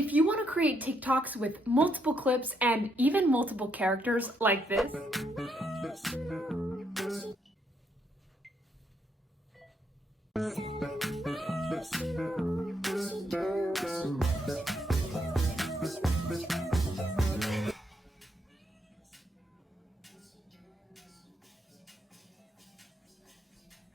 If you want to create TikToks with multiple clips and even multiple characters like this,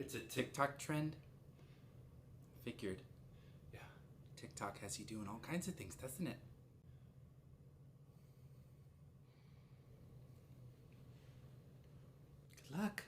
It's a TikTok trend? Figured. Yeah, TikTok has you doing all kinds of things, doesn't it? Good luck.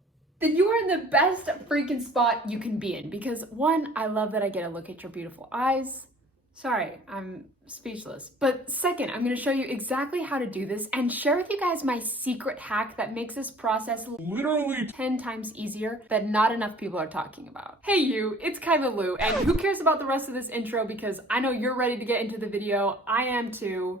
then you are in the best freaking spot you can be in because one, I love that I get a look at your beautiful eyes. Sorry, I'm speechless. But second, I'm going to show you exactly how to do this and share with you guys my secret hack that makes this process literally 10 times easier that not enough people are talking about. Hey you, it's Kyla Lou, and who cares about the rest of this intro because I know you're ready to get into the video. I am too.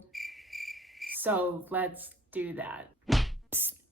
So let's do that.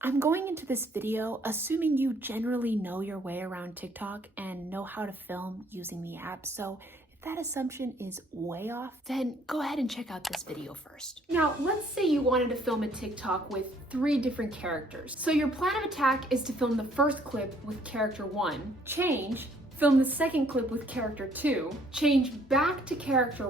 I'm going into this video assuming you generally know your way around TikTok and know how to film using the app. So if that assumption is way off, then go ahead and check out this video first. Now, let's say you wanted to film a TikTok with 3 different characters. So your plan of attack is to film the first clip with character 1, change, film the second clip with character 2, change back to character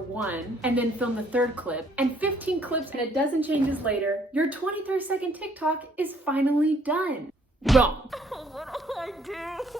1, and then film the third clip. And 15 clips and a dozen changes later, your 23-second TikTok is finally done. Wrong. What do I do?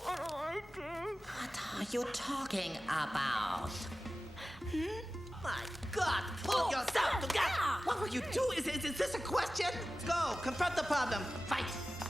What do I do? What are you talking about? My God, pull yourself together! What will you do? Is this a question? Go, confront the problem. Fight,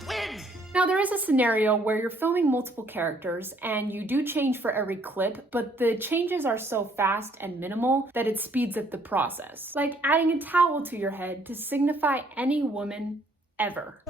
win! Now there is a scenario where you're filming multiple characters and you do change for every clip, but the changes are so fast and minimal that it speeds up the process. Like adding a towel to your head to signify any woman ever.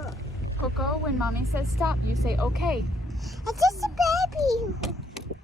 Coco, when mommy says stop, you say okay. It's just a baby.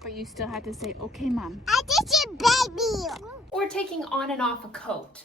But you still have to say okay, mom. I just a baby. Or taking on and off a coat.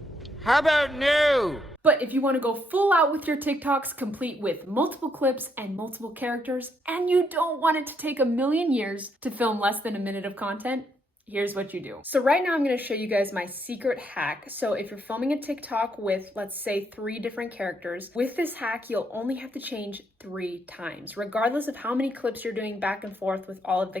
How about no? But if you want to go full out with your TikToks, complete with multiple clips and multiple characters, and you don't want it to take a million years to film less than a minute of content, here's what you do. So right now I'm going to show you guys my secret hack. So if you're filming a TikTok with, let's say, 3 different characters, with this hack, you'll only have to change 3 times, regardless of how many clips you're doing back and forth with all of the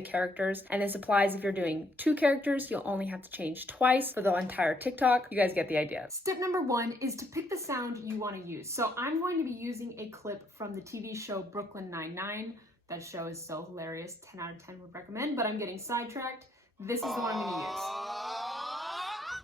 characters. And this applies if you're doing 2 characters, you'll only have to change twice for the entire TikTok. You guys get the idea. Step number 1 is to pick the sound you want to use. So I'm going to be using a clip from the TV show Brooklyn Nine-Nine. That show is so hilarious, 10 out of 10 would recommend, but I'm getting sidetracked. This is the one I'm gonna use.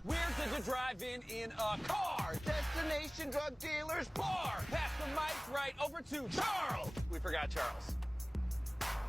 Where did you drive in a car? Destination drug dealer's bar. Pass the mic right over to Charles. We forgot Charles.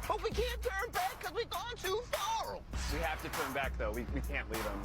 But we can't turn back because we've gone too far. We have to turn back though. We can't leave him.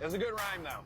It was a good rhyme though.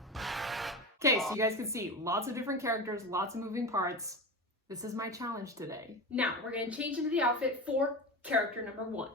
Okay, so you guys can see lots of different characters, lots of moving parts. This is my challenge today. Now, we're gonna change into the outfit for character number 1.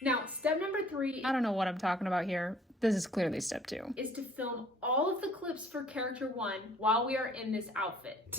Now, step number 3, I don't know what I'm talking about here. This is clearly step 2. Is to film all of the clips for character 1 while we are in this outfit.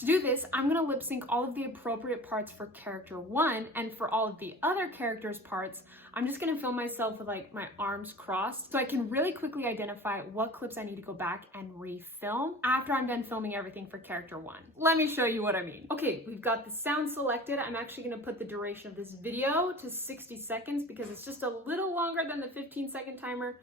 To do this, I'm gonna lip sync all of the appropriate parts for character 1, and for all of the other characters' parts, I'm just gonna film myself with like my arms crossed so I can really quickly identify what clips I need to go back and refilm after I'm done filming everything for character 1. Let me show you what I mean. Okay, we've got the sound selected. I'm actually gonna put the duration of this video to 60 seconds because it's just a little longer than the 15-second timer.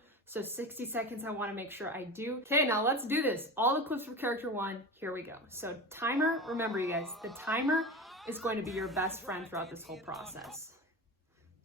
So 60 seconds, I wanna make sure I do. Okay, now let's do this. All the clips for character 1, here we go. So timer, remember you guys, the timer is going to be your best friend throughout this whole process.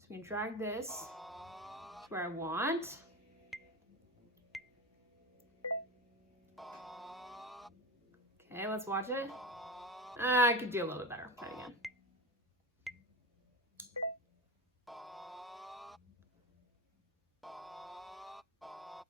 So I'm gonna drag this to where I want. Okay, let's watch it. I could do a little bit better. Try it again.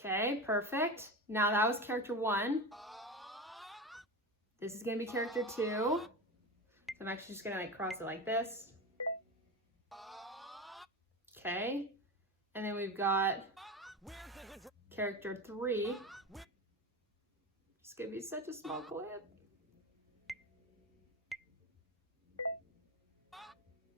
Okay, perfect. Now that was character 1. This is gonna be character 2. So I'm actually just gonna like cross it like this. Okay. And then we've got character 3. gonna be such a small clip.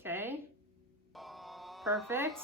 Okay. Perfect.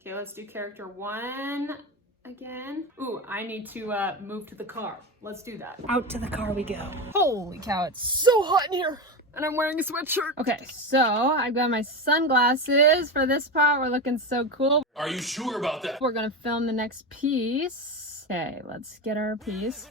Okay, let's do character 1 again. Ooh, I need to move to the car. Let's do that. Out to the car we go. Holy cow, it's so hot in here. And I'm wearing a sweatshirt. Okay, so I got my sunglasses for this part. We're looking so cool. Are you sure about that? We're gonna film the next piece. Okay, let's get our piece.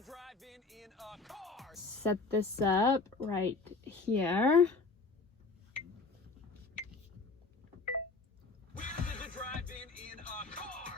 Set this up right here.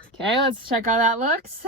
Okay, let's check how that looks.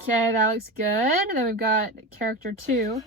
Okay, that looks good. Then we've got character 2.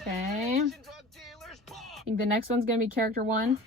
Okay. I think the next one's gonna be character 1.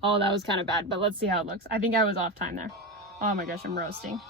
Oh, that was kind of bad, but let's see how it looks. I think I was off time there. Oh my gosh, I'm roasting.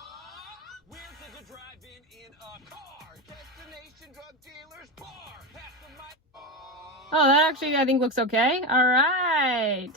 Oh, that actually I think looks okay. All right.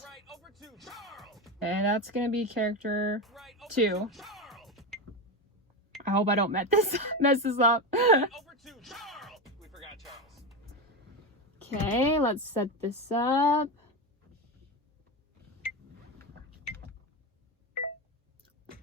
Okay, that's gonna be character 2. I hope I don't mess this up. Okay, let's set this up.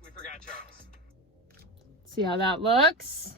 We forgot Charles. See how that looks.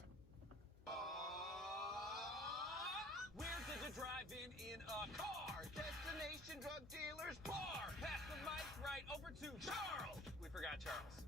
Where did the drive-in in a car? Destination drug dealers bar. Pass the mic right over to Charles. We forgot Charles.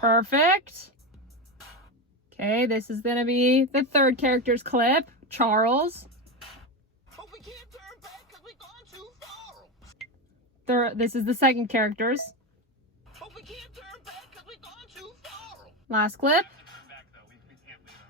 Perfect. Okay, this is gonna be the third character's clip, Charles. But we can't turn back because we've gone too far. This is the second character's. But we can't turn back because we've gone too far. Last clip. Turn back though. We can't leave them.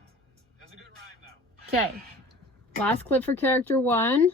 That's a good rhyme though. Okay. Last clip for character 1.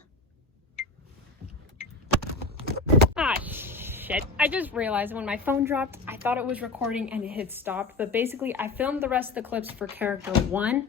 Ah, shit. I just realized when my phone dropped, I thought it was recording and it had stopped. But basically, I filmed the rest of the clips for character 1.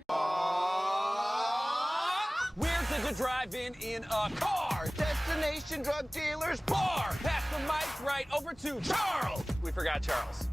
Where did the drive-in in a car? Destination drug dealers bar. Pass the mic right over to Charles. We forgot Charles.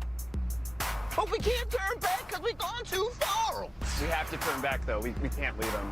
But we can't turn back because we've gone too far. We have to turn back though. We can't leave them.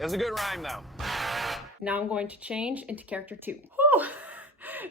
It was a good rhyme though. Now I'm going to change into character 2. Whew.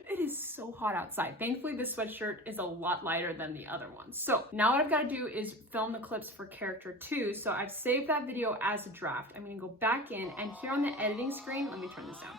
It is so hot outside. Thankfully, this sweatshirt is a lot lighter than the other ones. So now what I've got to do is film the clips for character 2. So I've saved that video as a draft. I'm going to go back in, and here on the editing screen, let me turn this down.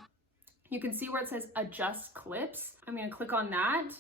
You can see where it says adjust clips. I'm going to click on that.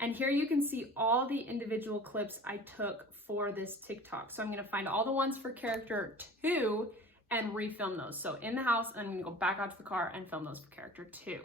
And here you can see all the individual clips I took for this TikTok. So I'm going to find all the ones for character 2 and refilm those. So in the house, I'm going to go back out to the car and film those for character 2.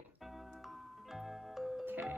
Okay.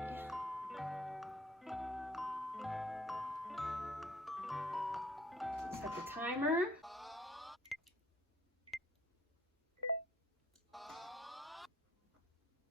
Set the timer.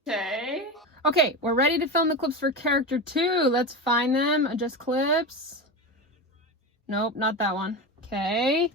Okay. Okay, we're ready to film the clips for character 2. Let's find them. Adjust clips. Nope, not that one. Okay.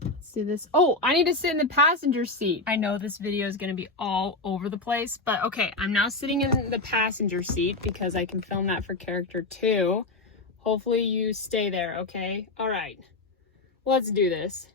Let's do this. Oh, I need to sit in the passenger seat. I know this video is going to be all over the place, but okay, I'm now sitting in the passenger seat because I can film that for character 2. Hopefully you stay there, okay? All right, let's do this.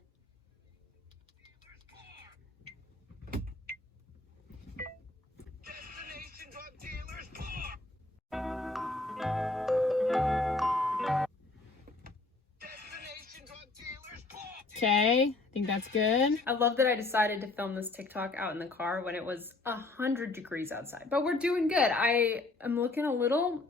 Okay, I think that's good. I love that I decided to film this TikTok out in the car when it was 100 degrees outside, but we're doing good. I am looking a little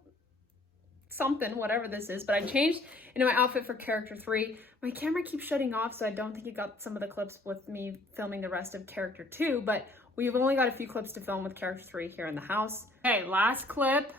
something, whatever this is, but I changed into my outfit for character 3. My camera keeps shutting off, so I don't think it got some of the clips with me filming the rest of character 2, but we've only got a few clips to film with character 3 here in the house. Okay, last clip.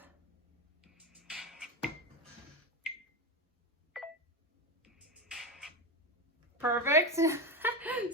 Perfect.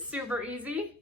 Super easy.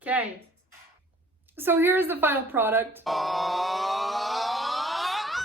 Okay. So here's the final product.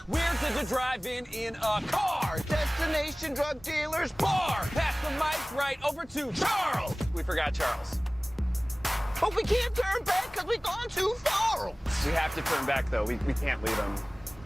Where did the drive-in a car? Destination drug dealers bar. Pass the mic right over to Charles. We forgot Charles. But we can't turn back because we've gone too far. We have to turn back though. We can't leave him.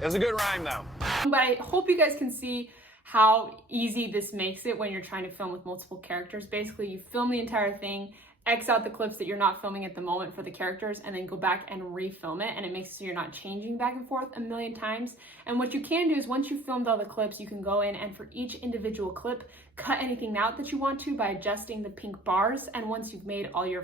It was a good rhyme though. But I hope you guys can see how easy this makes it when you're trying to film with multiple characters. Basically, you film the entire thing, X out the clips that you're not filming at the moment for the characters, and then go back and refilm it, and it makes it so you're not changing back and forth a million times. And what you can do is once you've filmed all the clips, you can go in and for each individual clip, cut anything out that you want to by adjusting the pink bars. And once you've made all your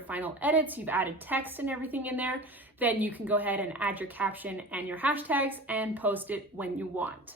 final edits, you've added text and everything in there, then you can go ahead and add your caption and your hashtags and post it when you want.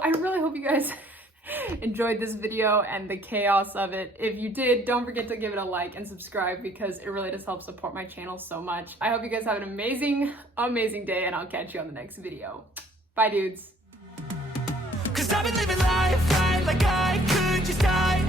I really hope you guys enjoyed this video and the chaos of it. If you did, don't forget to give it a like and subscribe because it really does help support my channel so much. I hope you guys have an amazing, amazing day, and I'll catch you on the next video. Bye, dudes. 'Cause I've been living life right like I could just die.